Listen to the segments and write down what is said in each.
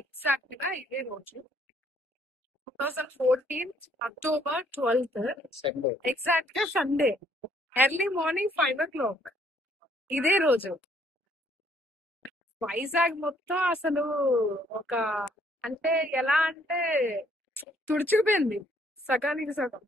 Exact గా ఇదే రోజు 2014 అక్టోబర్ 12th, ఎగ్జాక్ట్ గా సండే, ఎర్లీ మార్నింగ్ 5 o'clock. ఇదే రోజు వైజాగ్ మొత్తం అసలు ఒక, అంటే ఎలా అంటే తుడిచిపోయింది సగానికి సగం.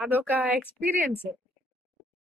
అదొక ఎక్స్పీరియన్స్.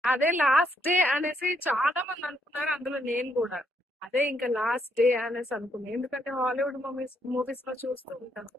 అదే లాస్ట్ డే అనేసి చాలా మంది అనుకున్నారు, అందులో నేను కూడా. అదే ఇంకా లాస్ట్ డే అనేసి అనుకున్నాను, ఎందుకంటే హాలీవుడ్ మూవీస్ మూవీస్ లో చూస్తూ ఉంటాను.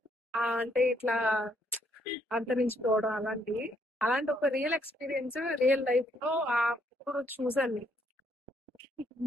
అంటే ఇట్లా అంతరించిపోవడం అలాంటివి. అలాంటి ఒక రియల్ ఎక్స్పీరియన్స్ రియల్ లైఫ్ లో అప్పుడు చూసాను నేను.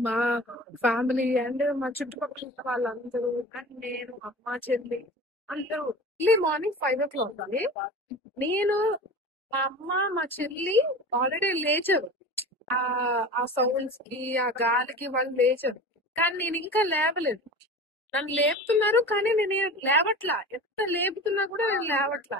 మా ఫ్యామిలీ అండ్ మా చుట్టుపక్కల ఉన్న వాళ్ళందరూ అండ్ నేను, అమ్మ, చెల్లి అందరూ ఎర్లీ మార్నింగ్ 5 o'clock అని. నేను, మా అమ్మ, మా చెల్లి ఆల్రెడీ లేచారు. ఆ ఆ సౌండ్స్ కి, ఆ గాలికి వాళ్ళు లేచారు. కానీ నేను ఇంకా లేవలేదు. నన్ను లేపుతున్నారు కానీ నేను లేవట్లా. ఎంత లేపుతున్నా కూడా నేను లేవట్లా.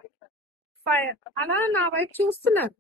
అలా నా వైపు చూస్తున్నారు.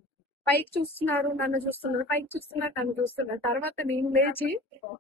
పైకి చూస్తున్నారు, నన్ను చూస్తున్నారు, పైకి చూస్తున్నారు, నన్ను చూస్తున్నారు. తర్వాత నేను లేచి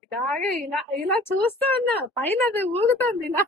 ఇలాగే ఇలా ఇలా చూస్తా ఉన్నా, పైన అది ఊగుతుంది ఇలా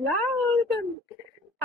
ఇలా ఊగుతుంది.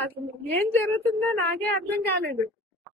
అసలు ఏం జరుగుతుందో నాకే అర్థం కాలేదు.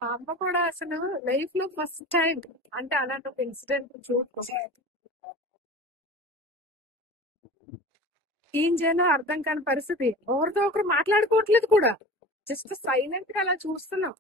మా అమ్మ కూడా అసలు లైఫ్ లో ఫస్ట్ టైం అంటే అలాంటి ఒక ఇన్సిడెంట్ చూడటం. ఏం చేయాలో అర్థం కాని పరిస్థితి. ఎవరితో ఒకరు మాట్లాడుకోవట్లేదు కూడా, జస్ట్ సైలెంట్ గా అలా చూస్తున్నాం.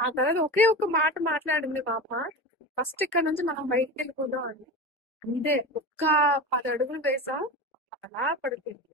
ఆ తర్వాత ఒకే ఒక మాట మాట్లాడింది మా అమ్మ, ఫస్ట్ ఇక్కడ నుంచి మనం బయటికి వెళ్ళిపోదాం అని. అంతే, ఒక్క 10 అడుగులు వేసాం, అలా పడిపోయింది.